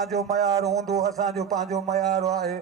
पांजो मयार होंदो असांजो पांजो मयार आहे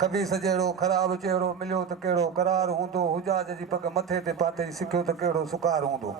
कभी सजेड़ो ख़राब चेहरो मिलियो त कहिड़ो करार होंदो हुजाज जी पग मथे ते पाते सिखियो त कहिड़ो सुकार होंदो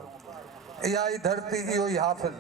इहा ई धरती इहो ई हाफ़िज़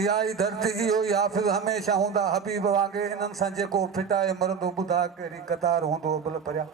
इहा ई धरती इहो ई हाफ़िज़ हमेशह हूंदा हबीब वांगुरु इन्हनि सां जेको फिटाए मरंदो ॿुधा कहिड़ी कतार होंदो भल परिया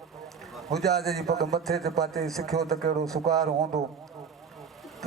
हुजाज जी पग मथे ते पाते सिखियो त कहिड़ो सुकार होंदो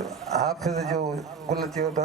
हाफ़िज़ जो गुल चयो त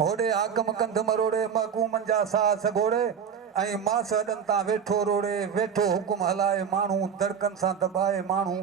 होड़े हाकम कंध मरोड़े महकूमनि जा साह सगोड़े ऐं मास अॾनि तां वेठो रोड़े वेठो हुकुम हलाए माण्हू दड़कनि सां दॿाए माण्हू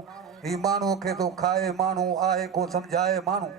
ही माण्हूअ खे थो खाए माण्हू आहे को सम्झाए माण्हू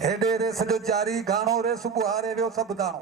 हेॾे रेस जो जारी गानो रेस ॿुहारे वियो सभु दाणो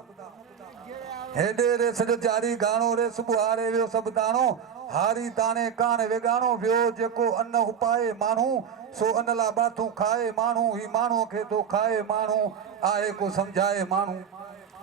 हेॾे रेस जो जारी गानो रेस ॿुहारे वियो सभु दाणो हारी दाणे कान वेगाणो वियो जेको अन्न उपाए माण्हू सो अन्न ला बाथूं खाए माण्हू ही माण्हूअ खे थो खाए माण्हू आहे को सम्झाए माण्हू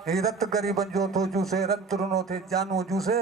ही रत ग़रीबनि जो थो जूसे रत रुनो थे जानू जूसे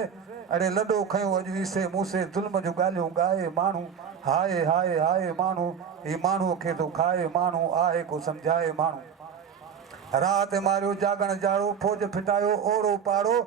अड़े लॾो खयो अॼु वीसे मूसे ज़ुल्म जो ॻाल्हियूं ॻाए माण्हू हाय हाय हाय माण्हू ही माण्हूअ खे थो खाए माण्हू आहे को सम्झाए माण्हू रात मारियो जागण जाड़ो फौज फिटायो ओड़ो पाड़ो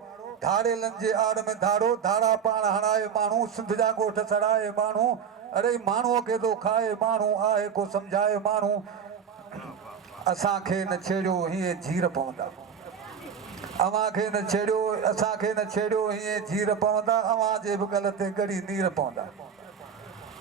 धाड़ेलनि जे आड़ में धाड़ो धाड़ा पाण हणाए माण्हू सिंध जा ॻोठ सड़ाए माण्हू अड़े माण्हूअ खे थो खाए माण्हू आहे को सम्झाए माण्हू असांखे न छेड़ियो हीअं जीर पवंदा अव्हां खे न छेड़ियो असांखे न छेड़ियो हीअं जीर पवंदा अव्हां जे बि गल ते गड़ी नीर पवंदा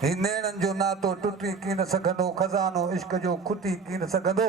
ही नेणनि जो नातो टुटी की न सघंदो खज़ानो इश्क जो खुटी की न सघंदो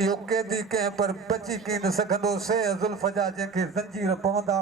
इहो कैदी कंहिं पर बची की न सघंदो से ज़ुल्फ़ जा जंहिंखे ज़ंजीर पवंदा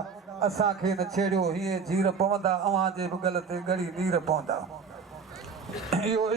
असांखे न छेड़ियो हीअं जीर पवंदा अव्हां जे बि गल ते गड़ी नीर पवंदा इहो